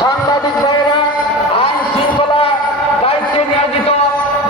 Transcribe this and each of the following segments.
সাংবাদিক ভাইয়েরা, আইন শৃঙ্খলা দায়িত্বে নিয়োজিত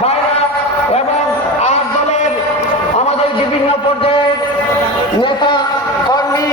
ভাইরা এবং আট দলের আমাদের বিভিন্ন পর্যায়ের নেতা কর্মী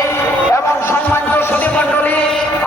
এবং সম্মানিত সুধীমণ্ডলী,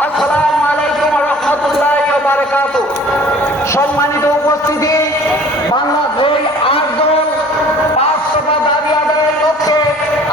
আসসালামু আলাইকুম ওয়া রাহমাতুল্লাহি ওয়া বারাকাতুহু। সম্মানিত উপস্থিতি, এই আট দল 5 দফা দাবি আদায়ের লক্ষ্যে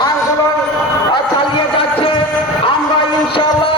আন্দোলন চালিয়ে যাচ্ছে। আমরা ইনশাআল্লাহ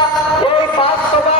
এই 5 দফা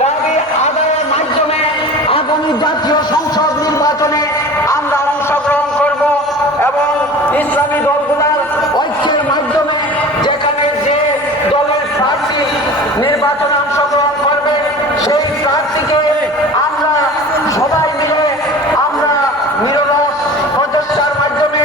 দাবি আদায়ের মাধ্যমে আগামী জাতীয় সংসদ নির্বাচনে আমরা অংশগ্রহণ করব এবং ইসলামী দলগুলোর ঐক্যের মাধ্যমে যেখানে যে দলের প্রার্থী নির্বাচনে অংশগ্রহণ করবে সেই প্রার্থীকে আমরা সবাই মিলে আমরা নিরলস প্রচেষ্টার মাধ্যমে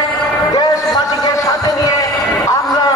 দেশবাসীকে সাথে নিয়ে আমরা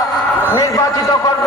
নির্বাচিত করব,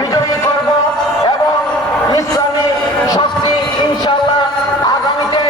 বিজয়ী করব এবং ইসলামী শক্তি ইনশাআল্লাহ আগামীতে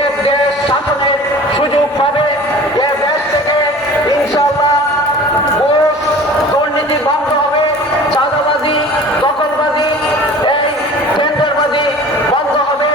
এ দেশ শাসনের সুযোগ পাবে। এ দেশ থেকে ইনশাআল্লাহ ঘুষ দুর্নীতি বন্ধ হবে, চাঁদাবাজি দখলবাজি এই টেন্ডারবাজি বন্ধ হবে।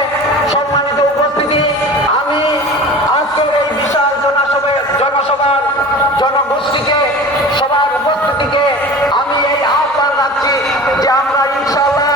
সম্মানিত উপস্থিতি, আমি আজকের এই বিশাল জনসভার জনগোষ্ঠীকে সবার উপস্থিতিকে আমি এই আহ্বান রাখছি যে আমরা ইনশাআল্লাহ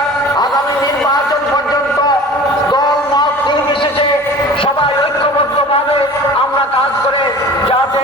আগামী নির্বাচন পর্যন্ত দল মত নির্বিশেষে সবাই ঐক্যবদ্ধভাবে আমরা কাজ করে যাতে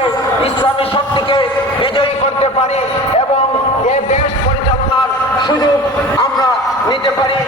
ইসলামী শক্তিকে বিজয়ী করতে পারি এবং এ দেশ পরিচালনার সুযোগ আমরা নিতে পারি।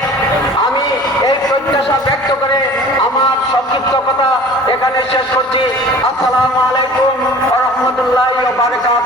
আমি এই প্রত্যাশা ব্যক্ত করে আমার সংক্ষিপ্ত কথা এখানে শেষ করছি। আসসালামু আলাইকুম ওয়া রাহমাতুল্লাহি ওয়া বারাকাতুহু।